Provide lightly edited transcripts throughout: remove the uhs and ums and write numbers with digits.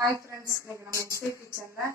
Hi friends, இன்னைக்கு நம்ம இன்ஸ்டே கிச்சனில்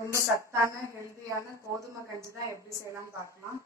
ரொம்ப சத்தான ஹெல்த்தியான கோதுமை கஞ்சி தான் எப்படி செய்யலாம்னு பார்க்கலாம்.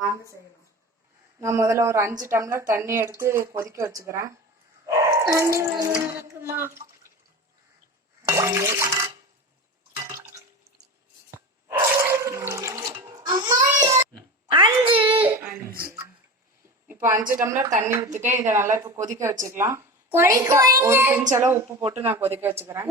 வாங்க செய்யலாம். நான் முதல்ல ஒரு 5 டம்ளர் தண்ணி எடுத்து கொதிக்க வச்சுக்கிறேன். இப்போ 5 டம்ளர் தண்ணி ஊற்றிட்டு இதை நல்லா இப்போ கொதிக்க வச்சுக்கலாம். ஒரு பிஞ்ச் அளவு உப்பு போட்டு நான் கொதிக்க வச்சுக்கிறேன்.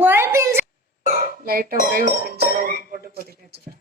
லைட்டா ஒரே ஒரு பிஞ்ச் அளவு உப்பு போட்டு கொதிக்க வச்சுக்கிறேன்.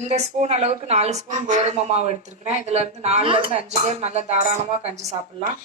இந்த ஸ்பூன் அளவுக்கு 4 ஸ்பூன் கோதுமை மாவு எடுத்துருக்கிறேன். இதுல இருந்து 4ல இருந்து 5 பேர் நல்லா தாராளமா கஞ்சி சாப்பிடலாம்.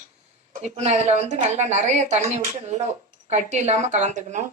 இப்போ நான் இதுல வந்து நல்லா நிறைய தண்ணி விட்டு நல்லா கட்டி இல்லாம கலந்துக்கணும்.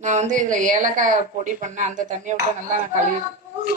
நான் வந்து இதுல ஏலக்காய் பொடி பண்ணேன். அந்த தண்ணியை விட்டு நல்லா நான்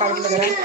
கலந்துக்கிறேன்.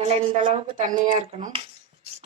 நல்லா இந்த அளவுக்கு தண்ணியா இருக்கணும்.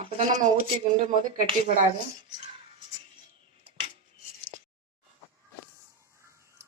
அப்பதான் நம்ம ஊற்றி கிண்டும் போது கட்டிப்படாது.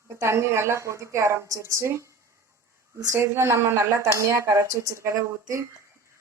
இப்போ தண்ணி நல்லா கொதிக்க ஆரம்பிச்சிருச்சு. இந்த ஸ்டேஜில் நம்ம நல்லா தண்ணியாக கரைச்சி வச்சிருக்கதை ஊற்றி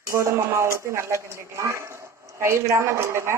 கோதுமை மாவு ஊற்றி நல்லா கிண்டிக்கலாம். கைவிடாமல் கிண்டுங்க.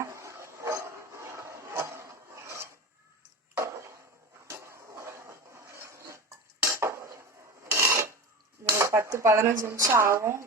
ஒரு 10-15 நிமிஷம் ஆகும்.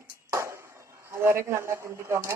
அது வரைக்கும் நல்லா கிண்டிக்கோங்க.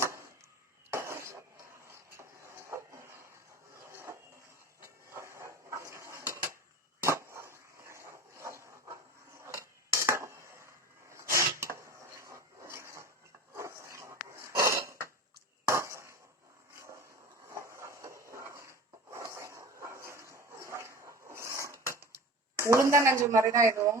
உளுந்தங்கஞ்சி மாதிரி தான் இதுவும்.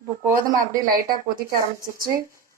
இப்போ கோதுமை அப்படியே லைட்டாக கொதிக்க ஆரம்பிச்சிருச்சு.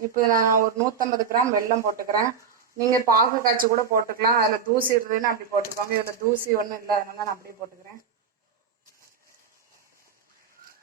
இப்போ நான் ஒரு 150 கிராம் வெல்லம் போட்டுக்கிறேன். நீங்கள் பாகு காய்ச்சி கூட போட்டுக்கலாம். அதில் தூசி இருந்ததுன்னு அப்படி போட்டுக்கோங்க. இதில் தூசி ஒன்றும் இல்லை, அதனால நான் அப்படியே போட்டுக்கிறேன்.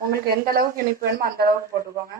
உங்களுக்கு எந்த அளவுக்கு இனிப்பு வேணுமோ அந்த அளவுக்கு போட்டுக்கோங்க.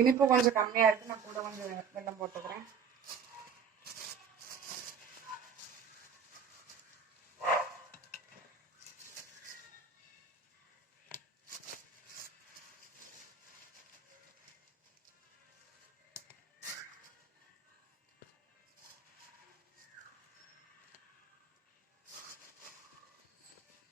இனிப்பு கொஞ்சம் கம்மியா இருக்கு, நான் கூட கொஞ்சம் வெல்லம் போட்டுக்கிறேன்.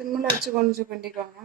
சிம்மில் வச்சு கொஞ்சம் கிண்டிக்கோங்க.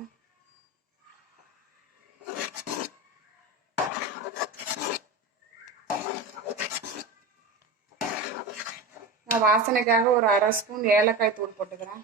நான் வாசனைக்காக ஒரு 1/2 ஸ்பூன் ஏலக்காய் தூள் போட்டுக்கிறேன்.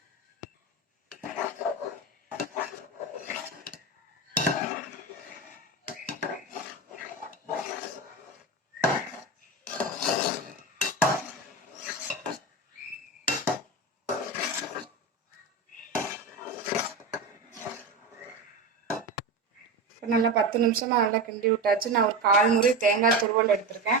நல்லா 10 நிமிஷமா நல்லா கிண்டி விட்டாச்சு. நான் ஒரு 1/4 முறை தேங்காய் துருவல் எடுத்திருக்கேன்,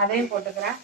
அதையும் போட்டுக்கிறேன்.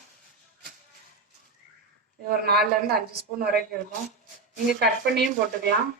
இது ஒரு 4ல இருந்து 5 ஸ்பூன் வரைக்கும் இருக்கும். நீங்க கட் பண்ணியும் போட்டுக்கலாம்.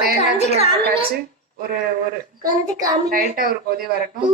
தேங்காய் துருவல் போட்டாச்சு. ஒரு லைட்டா ஒரு கொதி வரட்டும்.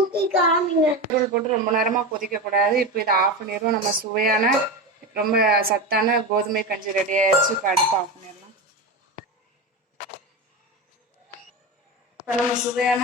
துருவல் போட்டு ரொம்ப நேரமா கொதிக்க கூடாது. இப்போ இதை ஆஃப் பண்ணிடுவோம். நம்ம சுவையான ரொம்ப சத்தான கோதுமை கஞ்சி ரெடி ஆயிடுச்சு. இப்போ அடுப்பு ஆஃப் பண்ணிடலாம். இப்போ நம்ம சுவையான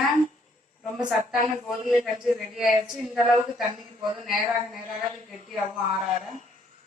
ரொம்ப சத்தான கோதுமை கஞ்சி ரெடி ஆயிடுச்சு. இந்த அளவுக்கு தண்ணிக்கு போதும். நேராக அது கெட்டியாகவும் ஆற.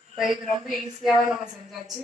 இப்போ இது ரொம்ப ஈஸியாகவும் நம்ம செஞ்சாச்சு.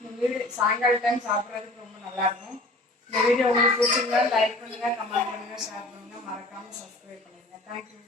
இந்த வீடு சாயங்கால டைம் சாப்பிட்றதுக்கு ரொம்ப நல்லா இருக்கும். இந்த வீடியோ உங்களுக்கு பிடிச்சிருந்தா லைக் பண்ணுங்க, கமெண்ட் பண்ணுங்க, ஷேர் பண்ணுங்க, மறக்காம சப்ஸ்கிரைப் பண்ணுங்க. தேங்க்யூ.